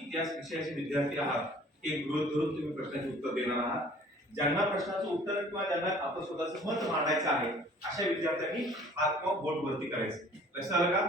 इतिहास विषयाचे विद्यार्थी आहात हे गृहीत धरून तुम्ही प्रश्नाचे उत्तर देणार आहात. ज्यांना प्रश्नाचं उत्तर किंवा ज्यांना आपण स्वतःचं मत मांडायचं आहे अशा विद्यार्थ्यांनी हात किंवा बोट वरती करायचे. लक्षात आलं का?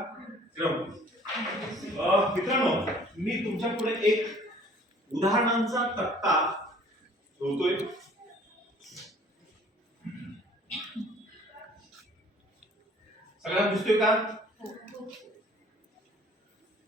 मित्रांनो, मी तुमच्या पुढे एक उदाहरणांचा तक्ता ठेवतोय. सगळ्यांना दिसतोय का?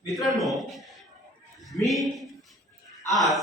मित्रांनो, मी आज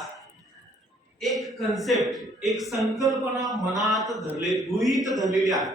एक कन्सेप्ट, एक संकल्पना मनात गृहीत धरलेली आहे.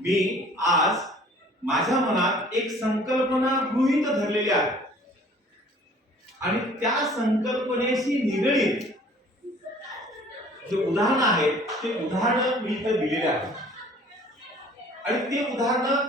मी आज माझ्या मनात एक संकल्पना गृहीत धरलेली आहे आणि त्या संकल्पनेशी निगडीत जे उदाहरण आहे ते उदाहरण मी इथे दिलेले आहे आणि ते उदाहरण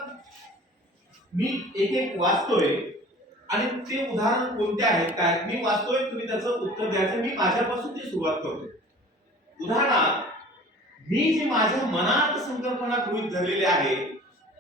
मी एक एक वाचतोय आणि ते उदाहरण कोणते आहेत काय मी वाचतोय, तुम्ही त्याचं उत्तर द्यायचं. मी माझ्यापासून ती सुरुवात करतोय. उदाहरणार्थ, मी जी माझ्या मनात संकल्पना गृहीत धरलेली आहे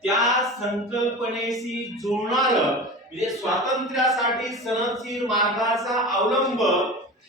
त्या संकल्पनेशी जुळणार म्हणजे स्वातंत्र्यासाठी सनदशीर मार्गाचा अवलंब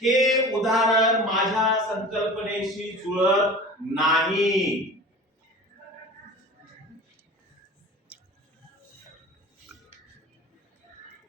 हे उदाहरण माझ्या संकल्पनेशी जुळत नाही.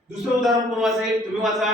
दुसरं उदाहरण कोण वाचेल? तुम्ही वाचा.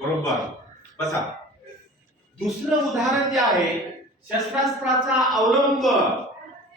बरोबर, बसा. दुसरं उदाहरण जे आहे शस्त्रास्त्राचा अवलंब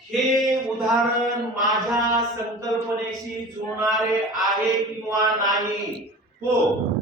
हे उदाहरण माझ्या संकल्पनेशी जुळणारे आहे किंवा नाही? हो,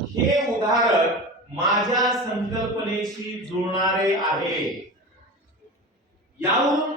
हे उदाहरण माझ्या संकल्पनेशी जुळणारे आहे. यावरून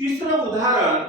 तिसरं उदाहरण,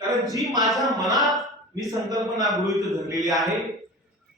कारण जी माझ्या मनात मी संकल्पना गृहीत धरलेली आहे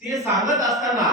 ते सांगत असताना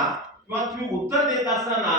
किंवा तुम्ही उत्तर देत असताना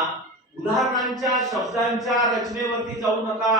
उदाहरणांच्या शब्दांच्या रचनेवरती जाऊ नका.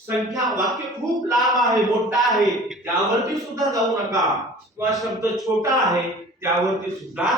संख्या वाक्य खूप लांब आहे, मोठा आहे त्यावरती सुद्धा जाऊ नका किंवा शब्द छोटा आहे त्यावरती सुद्धा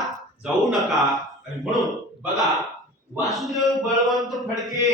जाऊ नका. आणि म्हणून बघा, वासुदेव बळवंत फडके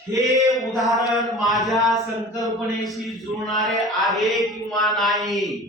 हे उदाहरण माझ्या संकल्पनेशी जुळणारे आहे किंवा नाही?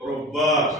बरोबर.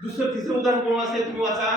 दुसरं तिसरं उदाहरण कोण असेल? तुम्ही वाचा.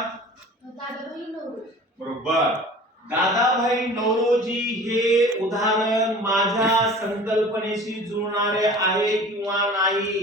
बरोबर, दादाभाई नौरोजी हे उदाहरण माझ्या संकल्पनेशी जुळणारे आहे किंवा नाही?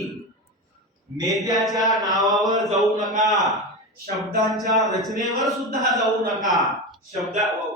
नेत्याच्या नावावर जाऊ नका, शब्दांच्या रचनेवर सुद्धा जाऊ नका.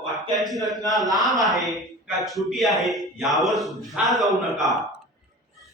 वाक्याची रचना लांब आहे का छोटी आहे यावर सुद्धा जाऊ नका.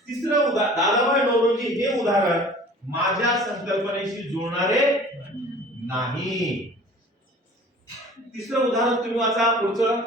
तिसरं उदाहरण, दादाभाई नौरोजी हे उदाहरण माझ्या संकल्पनेशी जुळणारे नाही. तिसरं उदाहरण तुम्ही वाचा. पुढचं,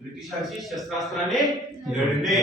ब्रिटिशांशी शस्त्रास्त्राने लढणे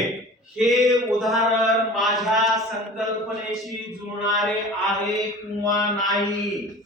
हे उदाहरण माझ्या संकल्पनेशी जुळणारे आहे किंवा नाही?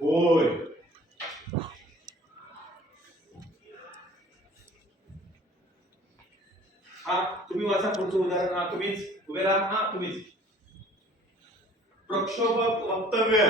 होय. हा, तुम्ही वाचा पुढचं उदाहरण. हा, तुम्हीच उभे राहा. हा, तुम्हीच. प्रक्षोभक वक्तव्य,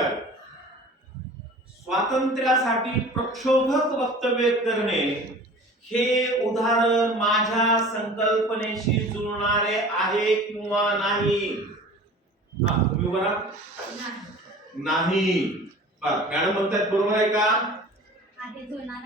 स्वातंत्र्यासाठी प्रक्षोभक वक्तव्य करणे हे उदाहरण माझ्या संकल्पनेशी जुळणारे आहे किंवा नाही? हा, तुम्ही उभा राहा. नाही. मॅडम म्हणतात बरोबर आहे का? जुळणार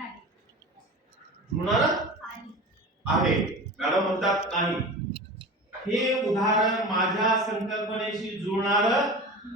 आहे. मॅडम म्हणतात नाही. हे उदाहरण माझ्या संकल्पनेशी जुळणार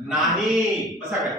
नाही. असा काय?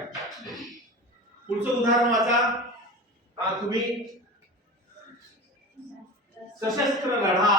पुढचं उदाहरण वाचा. तुम्ही. सशस्त्र लढा,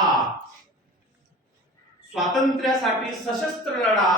स्वातंत्र्यासाठी सशस्त्र लढा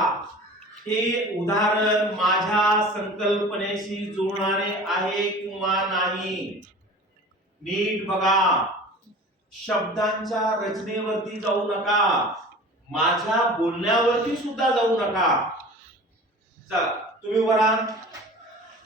हे उदाहरण माझ्या संकल्पनेशी जुळणारे आहे किंवा नाही? नीट बघा, शब्दांच्या रचनेवरती जाऊ नका, माझ्या बोलण्यावरती सुद्धा जाऊ नका. चला, तुम्ही बघा,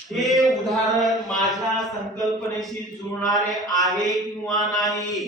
हे उदाहरण माझ्या संकल्पनेशी जुळणारे आहे किंवा नाही?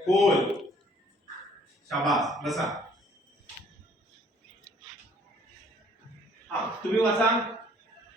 होय. शाबास, बसा. हा तुम्ही वाचा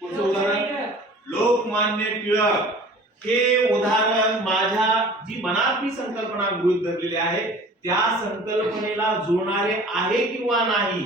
पुढचं उदाहरण. लोकमान्य टिळक हे उदाहरण माझ्या जी मनात मी संकल्पना गृहीत धरलेली आहे त्या संकल्पनेला जुळणारे आहे किंवा नाही.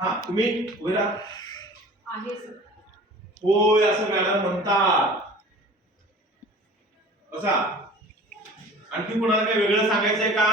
हा तुम्ही उभे राहा. आहे सर. होय असं मॅडम म्हणतात. असा आणखी कोणाला काही वेगळं सांगायचंय का?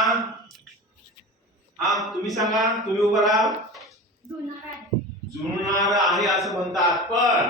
हा तुम्ही सांगा. तुम्ही उभा राहा. जुळणार आहे असं म्हणतात पण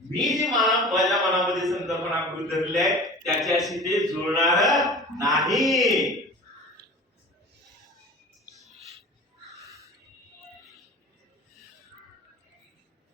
मी जी माझ्या मनामध्ये संकल्पना गृहीत धरली आहे त्याच्याशी ते जुळणार नाही.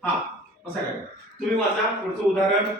हा असं काय तुम्ही वाचा पुढचं उदाहरण.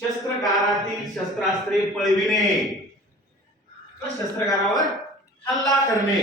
शस्त्रकारातील शस्त्रास्त्रे पळविणे शस्त्रकारावर हल्ला करणे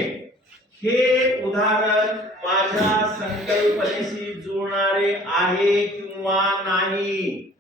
हे उदाहरण माझ्या संकल्पनेशी जुळणारे आहे किंवा नाही.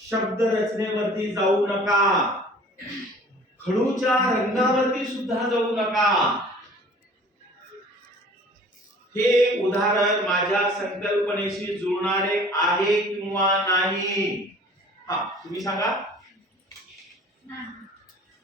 शब्द रचनेवरती जाऊ नका. खडूच्या रंगावरती सुद्धा जाऊ नका. हे उदाहरण माझ्या संकल्पनेशी जुळणारे आहे किंवा नाही. हा तुम्ही सांगा.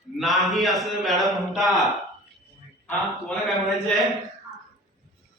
नाही असं मॅडम म्हणतात. हा तुम्हाला काय म्हणायचंय?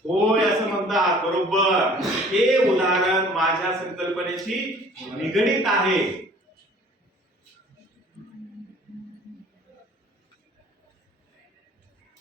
होय असं म्हणतात. बरोबर. हे उदाहरण माझ्या संकल्पनेशी निगडित आहे.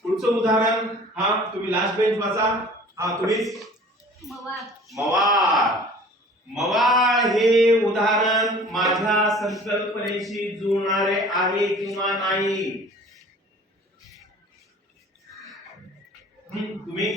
पुढचं उदाहरण. हा तुम्ही लास्ट बेंच वाचा. हा तुम्हीच. मवाळ. मवाळ हे उदाहरण माझ्या संकल्पनेशी जुळणारे आहे किंवा नाही. तुम्ही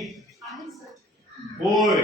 होय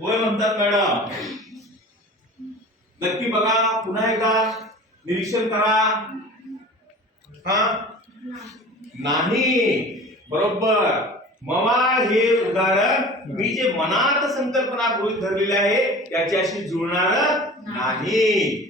होय म्हणतात मॅडम. नक्की बघा. पुन्हा एकदा निरीक्षण करा. हा नाही. बरोबर. मवाळ हे उदाहरण मी जे मनात संकल्पना गृहीत धरलेली आहे त्याच्याशी जुळणार नाही.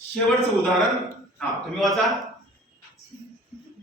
शेवटचं उदाहरण. हा तुम्ही वाचा.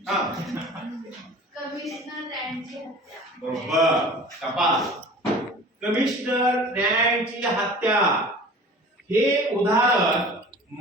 हा कमिशनर रँडची हत्या. बरोबर. कपाल. कमिशनर रँडची हत्या हे उदाहरण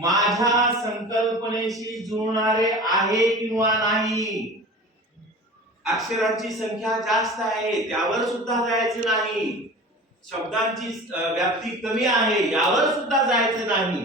माझ्या संकल्पनेशी जुळणारे आहे किंवा नाही. अक्षरांची संख्या जास्त आहे त्यावर सुद्धा जायचं नाही. शब्दांची व्याप्ती कमी आहे यावर सुद्धा जायचं नाही.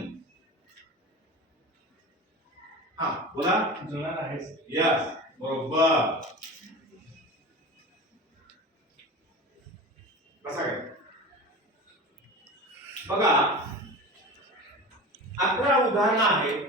हा बोला. जुळणार आहे. यस बरोबर. कसा काय बघा. 11 उदाहरणं आहेत.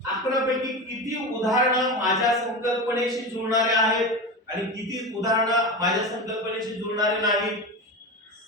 11 पैकी किती उदाहरणं माझ्या संकल्पनेशी जुळणारे आहेत आणि किती उदाहरणं माझ्या संकल्पनेशी जुळणारे नाहीत?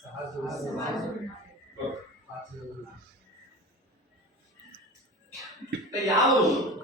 6 जुळणार. तर यावरून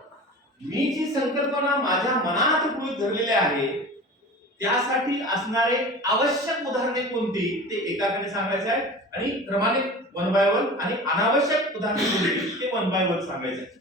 मी जी संकल्पना माझ्या मनात गृहीत धरलेली आहे त्यासाठी असणारे आवश्यक उदाहरणे कोणती ते एकाकडे सांगायचे आहे आणि क्रमाने 1 बाय 1 आणि अनावश्यक उदाहरणे कोणती ते 1 बाय 1 सांगायचे आहे.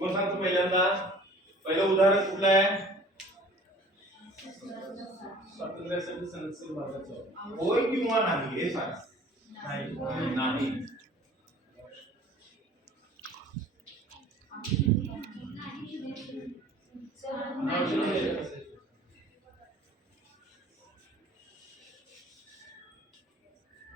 कोण सांगतो पहिल्यांदा? पहिलं उदाहरण कुठलं आहे? स्वातंत्र्यासाठी संरक्षण भागाचं. होय किंवा नाही हे सांग. नाही. नाही.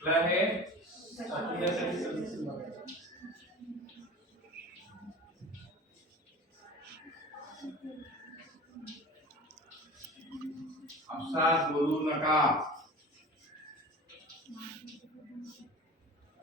कुठलं आहे? स्वातंत्र्यासाठी संरक्षण भागाचं. अपसात बोलू नका.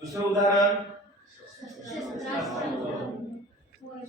दुसरं उदाहरण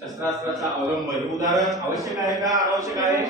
शस्त्रास्त्राचा अवलंब. हे उदाहरण आवश्यक आहे का अनावश्यक आहे?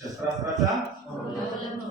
शस्त्रास्त्राचा अवलंब.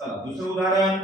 चला दुसरं उदाहरण.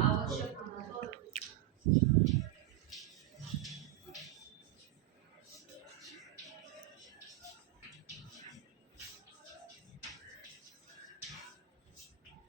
आवश्यक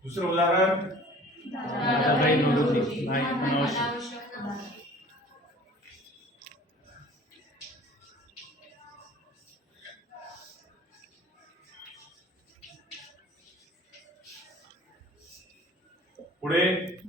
दुसरं उदाहरण. दादाबाई नोडोली. नाही, अनावश्यक. अनावश्यक उदाहरण. पुढे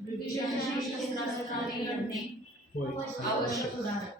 ब्रिटिशांशी शस्त्रास्त्राने लढणे होय. आवश्यक उदाहरण.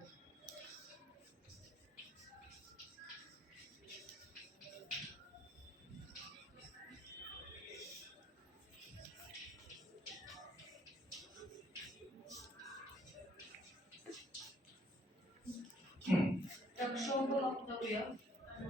प्रक्षोभ वक्तव्य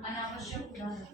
अनावश्यक उदाहरण.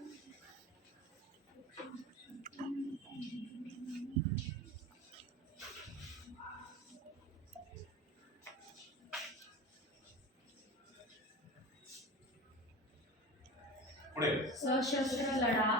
पुढे सशस्त्र लढा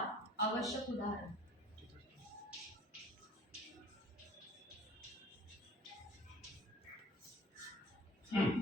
आवश्यक उदाहरण.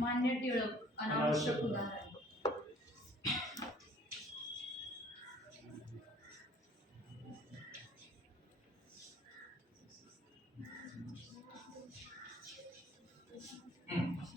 मान्य टिळक अनावश्यक उदाहरण.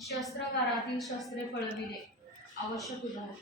शस्त्रागारातील शस्त्रे पळविले आवश्यक उदाहरण.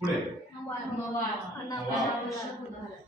पुढे मवाळ अनावश्यक उदाहरण.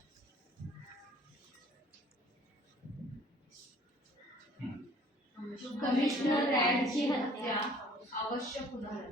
कमिशनर रँडची हत्या आवश्यक उदाहरण.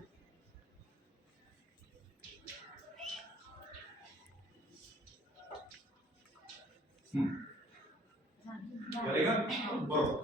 झाले का? बरोबर.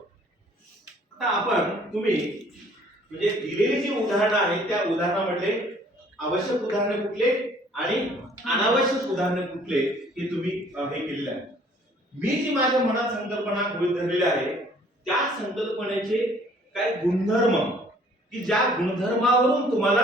आता आपण तुम्ही म्हणजे दिलेली जी उदाहरणं आहेत त्या उदाहरणामधले आवश्यक उदाहरणे कुठले आणि अनावश्यक उदाहरणे कुठले हे तुम्ही हे केलेले आहे. मी जी माझ्या मनात संकल्पना गृहीत धरलेल्या आहे त्या संकल्पनेचे काही गुणधर्म की ज्या गुणधर्मावरून तुम्हाला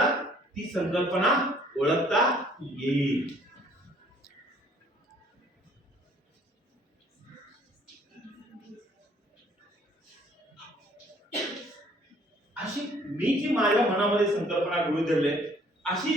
ती संकल्पना ओळखता येईल. अशी मी जी माझ्या मनामध्ये संकल्पना गृहीत धरले अशी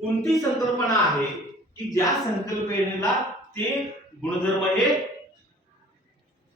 कोणती संकल्पना आहे की ज्या संकल्पनेला ते गुणधर्म हे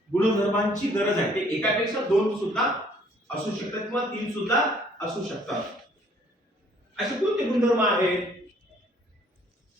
गुणधर्मांची गरज आहे. ते एकापेक्षा दोन सुद्धा असू शकतात किंवा तीन सुद्धा असू शकतात. असे कोणते गुणधर्म आहेत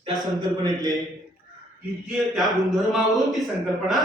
त्या संकल्पनेतले की ते त्या गुणधर्मावरून ती संकल्पना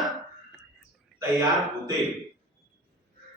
तयार होते.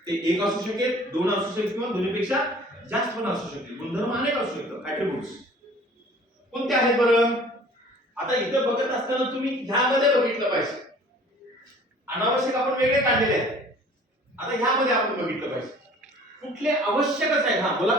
ते एक असू शकेल, दोन असू शकेल किंवा दोन्हीपेक्षा जास्त पण असू शकेल. गुणधर्म अनेक असू शकतात. ऍट्रिब्यूट्स कोणते आहेत बरं? आता इथं बघत असताना तुम्ही ह्यामध्ये बघितलं पाहिजे. अनावश्यक आपण वेगळे काढलेले आहेत. आता ह्यामध्ये आपण बघितलं पाहिजे कुठले आवश्यकच आहेत. हा बोला.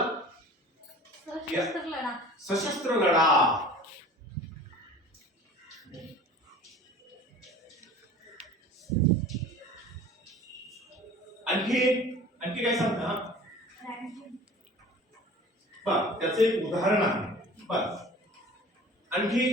सशस्त्र लढा. सशस्त्र लढा. आणखी आणखी काय सांगता? बरं त्याचं एक उदाहरण आहे. बरं आणखी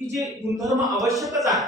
की जे गुणधर्म आवश्यकच आहे.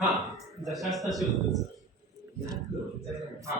हा जशास तसे होतच. हा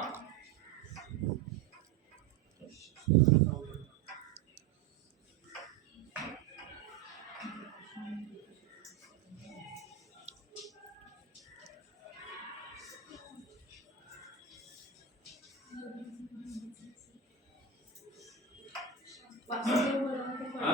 हा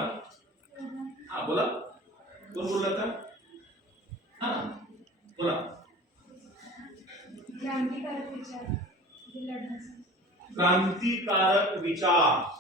हा बोला. कोण बोलला आता? हा बोला. क्रांतिकारक विचार लढण्याचा. क्रांतिकारक विचार.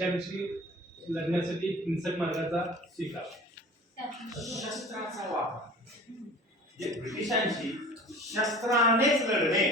ब्रिटिशांशी लढण्यासाठी हिंसक मार्गाचा स्वीकार. शस्त्राचा वापर जे ब्रिटिशांशी शस्त्रानेच लढणे.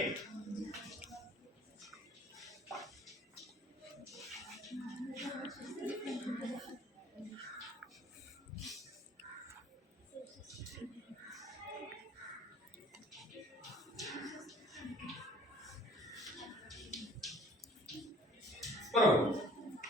बरोबर.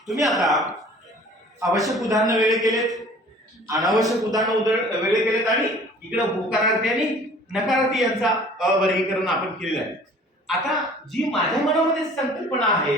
तुम्ही आता आवश्यक उदाहरणं वेगळे केलेत, अनावश्यक उदाहरणं वेगळे केलेत आणि इकडे होकारार्थी आणि नकारार्थी यांचा वर्गीकरण आपण केलेलं आहे. आता जी माझ्या मनामध्ये संकल्पना आहे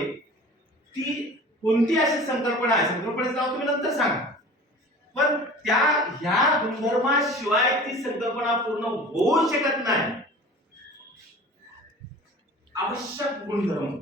ती कोणती अशी संकल्पना आहे, संकल्पनेचं नाव तुम्ही नंतर सांगा, पण त्या ह्या गुणधर्माशिवाय ती संकल्पना पूर्ण होऊ शकत नाही. आवश्यक गुणधर्म,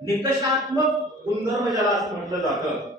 निकषात्मक गुणधर्म ज्याला असं म्हटलं जातं.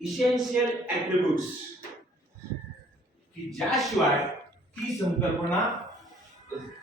इसेन्शियल ऍट्रिब्यूट्स की ज्याशिवाय ती संकल्पना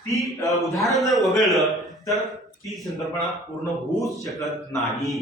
ती उदाहरण जर वगळलं तर ती संकल्पना पूर्ण होऊच शकत नाही.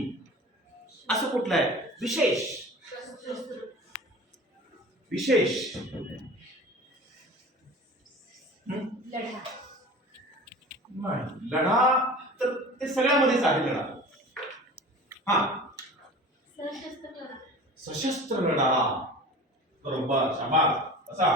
असं कुठलं आहे? विशेष. विशेष लढा नाही. लढा तर ते सगळ्यामध्येच आहे लढा. हा, सशस्त्र लढा. सशस्त्र लढा. बरोबर, शाबास. असा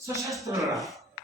सशस्त्र लढा,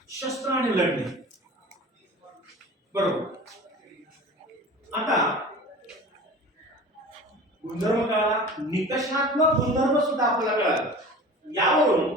शस्त्राने लढणे. बरोबर. आता गुणधर्म कळाला, निकषात्मक गुणधर्म सुद्धा आपल्याला कळाला. यावरून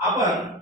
आपण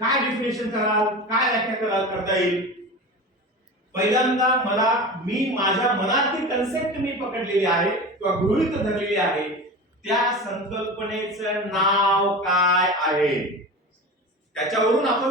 काय डिफिनेशन कराल, काय व्याख्या करता येईल? पहिल्यांदा मी माझ्या मनातील कन्सेप्ट मी पकडलेली आहे किंवा गृहीत धरलेली आहे, त्या संकल्पनेचं नाव काय आहे त्याच्यावरून आपण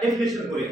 डेफिनेशन करूया.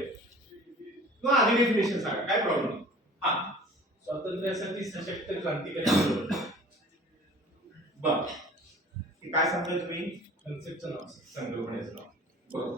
किंवा आधी डेफिनेशन सांगा, काय प्रॉब्लेम नाही. हा, स्वातंत्र्यासाठी सशक्त क्रांतिकारी चळवळ. बर, काय सांगताय तुम्ही? कन्सेप्टचं नाव. संकल्पनेचं नाव. बरोबर,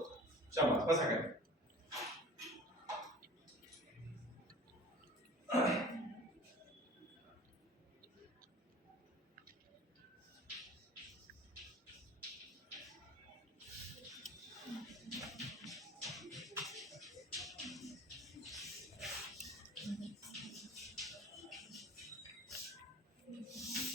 शाबास. बसा काय.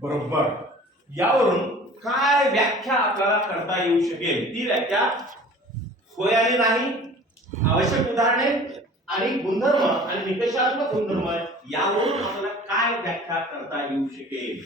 बरोबर. यावरून काय व्याख्या आपल्याला करता येऊ शकेल? ती व्याख्या होय आणि नाही, आवश्यक उदाहरणे आणि गुणधर्म आणि निकषात्मक गुणधर्म यावरून आपल्याला काय व्याख्या करता येऊ शकेल?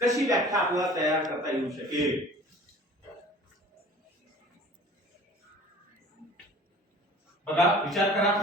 कशी व्याख्या आपल्याला तयार करता येऊ शकेल? बघा, विचार करा.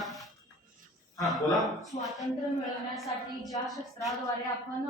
हा, बोला. स्वातंत्र्य मिळवण्यासाठी ज्या शस्त्राद्वारे आपण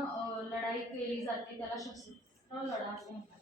लढाई केली जाते त्याला शस्त्र लढा असे म्हणतात.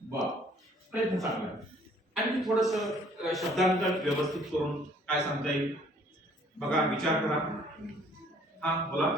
वा, प्रयत्न चांगला. आणखी थोडस शब्दांतर व्यवस्थित करून काय सांगता येईल? बघा, विचार करा. हा, बोला.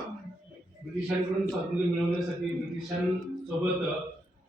ब्रिटिशांकडून स्वातंत्र्य मिळवण्यासाठी ब्रिटिशांसोबत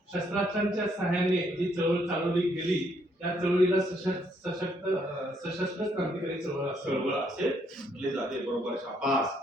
शस्त्रास्त्रांच्या सहाय्याने जी चळवळ चालवली गेली त्या चळवळीला सशस्त्र क्रांतिकारी चळवळ असे म्हटले जाते. बरोबर, शाबास.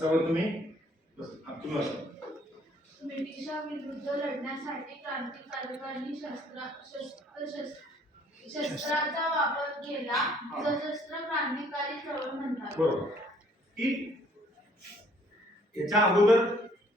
बसावर तुम्ही बस तुम्ही बसा. ब्रिटिशांविरुद्ध लढण्यासाठी क्रांतिकारकांनी शस्त्राचा वापर केला. सशस्त्र क्रांतिकारी चळवळ म्हणतात. बरोबर की याच्या अगोदर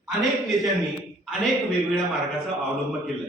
अनेक नेत्यांनी अनेक वेगवेगळ्या मार्गाचा अवलंब केला.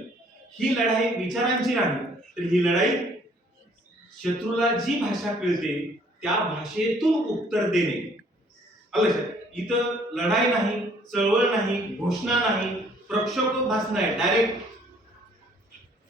ही लढाई विचारांची नाही, तर ही लढाई शत्रूला जी भाषा कळते त्या भाषेतून उत्तर देणे. आलं लक्षात? इथं लढाई नाही, चळवळ नाही, घोषणा नाही, प्रक्षोभ भाषण नाही, डायरेक्ट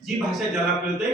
जी भाषा ज्याला कळते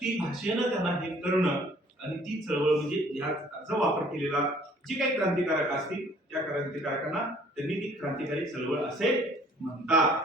ती भाषेनं त्यांना हे करणं आणि ती चळवळ म्हणजे ह्याचा वापर केलेला जे काही क्रांतिकारक असतील त्या क्रांतिकारकांना त्यांनी ती क्रांतिकारी चळवळ असे म्हणतात.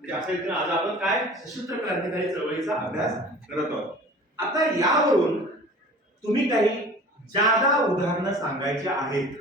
म्हणजे असं इथं आज आपण काय सशस्त्र क्रांतिकारी चळवळीचा अभ्यास करत आहोत. आता यावरून तुम्ही काही जादा उदाहरणं सांगायची आहेत.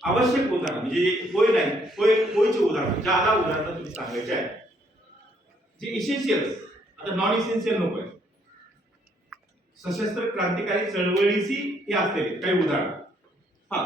आवश्यक उदाहरण म्हणजे होय नाही होयचे उदाहरण जादा उदाहरणं तुम्ही सांगायचे आहेत. जे इसेन्शियल आता नॉन इसेन्शियल नकोय. सशस्त्र क्रांतिकारी चळवळीची हे असलेले काही उदाहरण. हा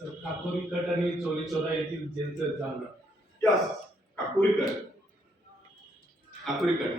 सर काकोरी कट आणि चोरी चोरा येथील जेलचं जाणं. यस काकोरी कट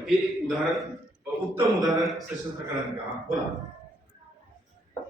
हे एक उदाहरण उत्तम उदाहरण सशस्त्र क्रांती. हा बोला.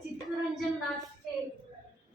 चित्तरंजन दास हे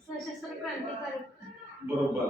सशस्त्र क्रांतिकारी. बरोबर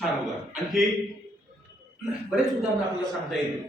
छान उदाहरण. आणखी बरेच उदाहरण आपल्याला सांगता येईल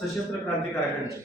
सशस्त्र क्रांतिकारकांचे.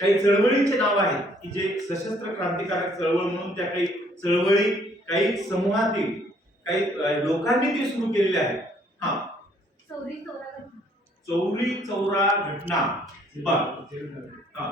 काही चळवळींचे नाव आहेत की जे सशस्त्र क्रांतिकारक चळवळ म्हणून त्या काही चळवळी काही समूहातील काही लोकांनी ते सुरू केलेले आहेत. हा चौरी चौरा घटना. हा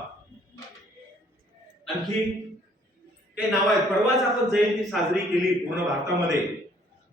आणखी काही नाव आहेत. परवाच आपण जयंती साजरी केली पूर्ण भारतामध्ये.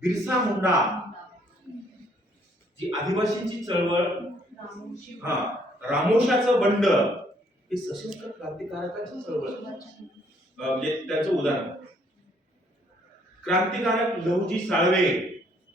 बिरसा मुंडा जी आदिवासींची चळवळ. हा रामोशाचं बंड हे सशस्त्र क्रांतिकारकांची चळवळ म्हणजे त्याचं उदाहरण. क्रांतिकारक लहुजी साळवे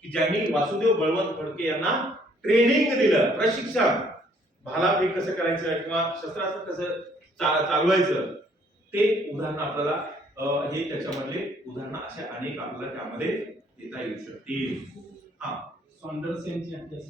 की ज्यांनी वासुदेव बळवंत फडके यांना ट्रेनिंग दिलं, प्रशिक्षण, भालाफेक कसं करायचं किंवा शस्त्रास्त्र कसं चालवायचं ते उदाहरण आपल्याला हे त्याच्यामधले उदाहरण असे अनेक आपल्याला त्यामध्ये देता येऊ शकतील. हा सॉन्डर्स यांची हत्या.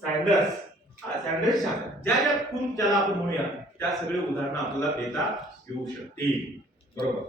सँडर्स ज्या खून ज्याला आपण म्हणूया त्या सगळे उदाहरणं आपल्याला देता येऊ शकतील. बरोबर.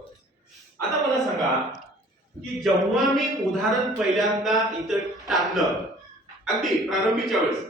आता मला सांगा की जेव्हा मी उदाहरण पहिल्यांदा इथं टाकलं अगदी प्रारंभीच्या वेळेस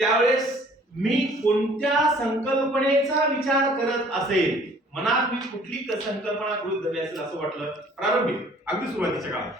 त्यावेळेस मी कोणत्या संकल्पनेचा विचार करत असेल, मनात मी कुठली संकल्पना गृहीत धरली असेल असं वाटलं प्रारंभी अगदी सुरुवातीच्या काळात.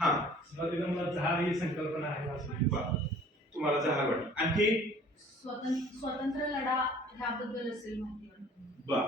हा सुरुवातीला मला जहाल ही संकल्पना आहे असं तुम्हाला जहाल वाटलं. आणखी स्वतंत्र लढा ह्याबद्दल असेल माहिती. बर.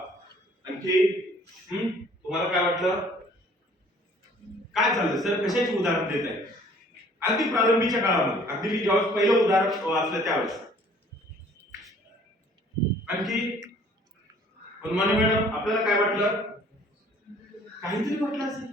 आणखी तुम्हाला काय वाटलं? काय झालं सर? कशाची उदाहरण देत आहे? अगदी प्रारंभीच्या काळामध्ये अगदी मी जेव्हा पहिलं उदाहरण वाचलं त्यावेळेस. आणखी हनुमाने मॅडम आपल्याला काय वाटलं? काहीतरी वाटलं असेल.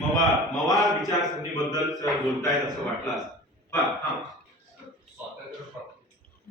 मवाळ विचारसरणीबद्दल बोलतायत असं वाटलं असेल. हा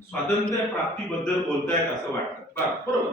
स्वातंत्र्य प्राप्तीबद्दल बोलतायत असं वाटतं. बरोबर.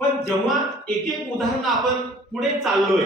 पण जेव्हा एक एक उदाहरण आपण पुढे चाललोय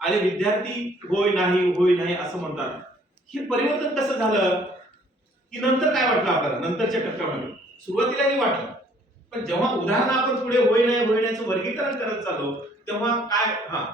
आणि विद्यार्थी होय नाही असं म्हणतात, हे परिवर्तन कसं झालं की नंतर काय वाटलं आपल्याला नंतरच्या टप्प्यामध्ये? सुरुवातीलाही वाटलं, पण जेव्हा उदाहरण आपण पुढे होय नाहीचं वर्गीकरण करत चाललो तेव्हा काय? हा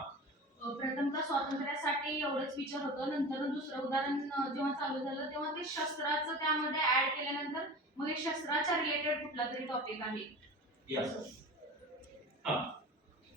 प्रथमतः स्वातंत्र्यासाठी एवढंच विचार होतं. नंतर दुसरं उदाहरण जेव्हा चालू झालं तेव्हा ते शस्त्राचं त्यामध्ये ऍड केल्यानंतर मग एक शस्त्राच्या रिलेटेड कुठला तरी टॉपिक आहे.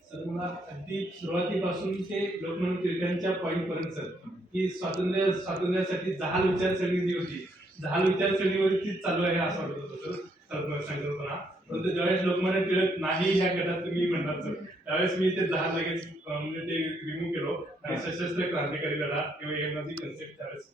सर मला अगदी सुरुवातीपासून ते लोकमान्य टिळकांच्या पॉइंट पर्यंत सर की स्वातंत्र्यासाठी जहाल विचारसरणी जी होती, जहाल विचारसरणीवरती चालू आहे असं वाटत होतं संकल्पना. परंतु ज्यावेळेस लोकमान्य टिळक नाही ह्या गटात तुम्ही म्हणतात सर, त्यावेळेस मी ते जहाल लगेच म्हणजे ते रिमूव्ह केलो आणि सशस्त्र क्रांतिकारी लढा किंवा एमची कन्सेप्ट त्यावेळेस.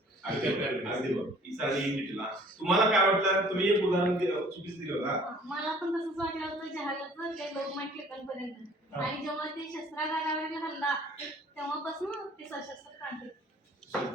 तुम्हाला काय वाटलं? तुम्ही एक उदाहरण चुकीच दिलं का? मला पण तसंच वाटलं होतं जहालाचं ते लोकमान्य टिळकांपर्यंत. आणि जेव्हा ते शस्त्रागारावर हल्ला तेव्हापासून ते सशस्त्र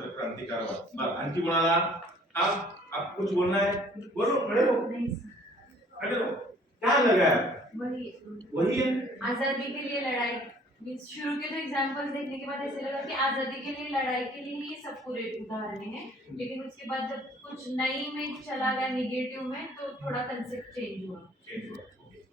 क्रांतिकार. आणखी कोणाला? आप कुछ बोलना है? बोलो, खड़े हो. क्या लगा है? वही है। आजादी के लिए लड़ाई मीन्स शुरू के जो एग्जाम्पल देखने के बाद ऐसे लगा कि आजादी के लिए लड़ाई के लिए ही सब पूरे उदाहरण है, लेकिन उसके बाद जब कुछ नई में चला गया निगेटिव में तो थोड़ा कंसेप्ट चेंज हुआ।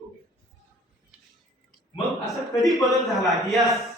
ओके. मग असं कधी बदल झाला की यस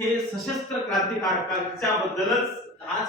हे सशस्त्र क्रांतिकारकांच्या बद्दलच आज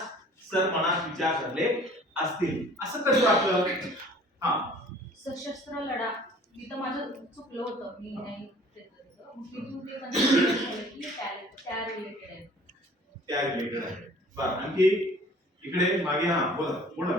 सर मनात विचार झाले असतील असं कधी वाटलं? हा सशस्त्र लढा तिथं माझं चुकलं होतं, मी नाही ते करत. मग तिथून ते consider झालं की त्या रिलेटेड आहे. त्या रिलेटेड आहे. बरं आणखी इकडे मागे हा बोला.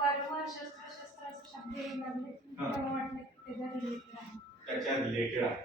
वारंवार शस्त्राचा शब्द येऊ लागले तेव्हा वाटलं की त्याच्या रिलेटेड आहे. त्याच्या रिलेटेड आहे.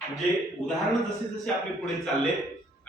म्हणजे उदाहरण जसे जसे आपले पुढे चालले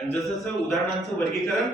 आणि जसं जसं उदाहरणांचं वर्गीकरण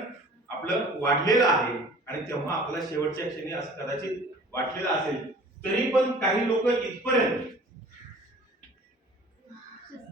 आपलं वाढलेलं आहे आणि तेव्हा आपल्याला शेवटच्या क्षणी असं कदाचित वाटलेलं असेल तरी पण काही लोक इथपर्यंत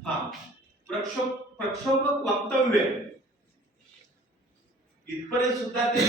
हा प्रक्षोभक वक्तव्य इथपर्यंत सुद्धा ते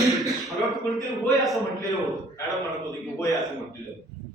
मला वाटतं कोणतरी होय असं म्हटलेलं होतं. मॅडम म्हणत होते की होय असं म्हटलेलं होतं.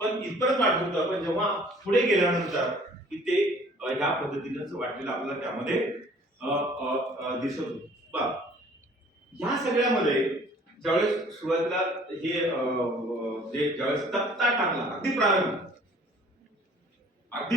पण इथपर्यंत वाटत होतं, पण जेव्हा पुढे गेल्यानंतर की ते ह्या पद्धतीनेच वाटलेलं आपल्याला त्यामध्ये दिसत होतं. बा ह्या सगळ्यामध्ये ज्यावेळेस सुरुवातीला हे जे ज्यावेळेस तक्ता टाकला अगदी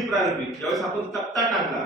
प्रारंभिक ज्यावेळेस आपण तक्ता टाकला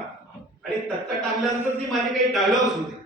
आणि तक्ता टाकल्यानंतर जे माझे काही डायलॉग्स होते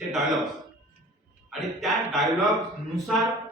ते डायलॉग्स आणि त्या डायलॉग नुसार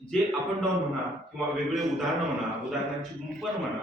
जे अप अँड डाऊन म्हणा किंवा वेगवेगळे उदाहरणं म्हणा, उदाहरणांची गुंफण म्हणा,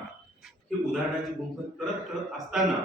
हे उदाहरणांची गुंफण करत असताना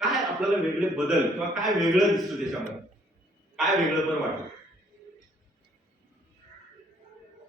काय आपल्याला वेगळे बदल किंवा काय वेगळं दिसतं त्याच्यामध्ये, काय वेगळं पण वाटलं,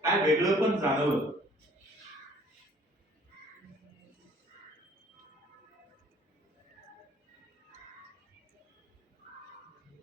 काय वेगळं पण जाणवलं.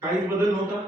काहीच बदल नव्हता.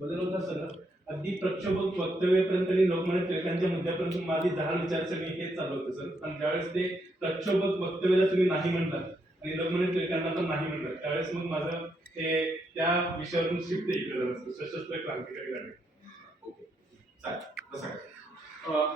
बदल होता सर. अगदी प्रक्षोभक वक्तव्यापर्यंत आणि लोकमान्य टिळकांच्या मुद्द्यापर्यंत माझी जहाल विचारसरणी हेच चालू होतं सर. पण ज्यावेळेस ते प्रक्षोभक वक्तव्याला तुम्ही नाही म्हणलात आणि लोकमान्य टिळकांना पण नाही म्हणलात त्यावेळेस मग माझं ते त्या विषयावरून शिफ्ट इकडे झालं सशस्त्र क्रांतिकारी लढा. ओके चालेल.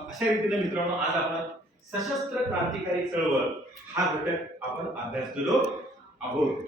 अशा रीतीने मित्रांनो आज आपण सशस्त्र क्रांतिकारी चळवळ हा घटक आपण अभ्यासलेलो आहोत.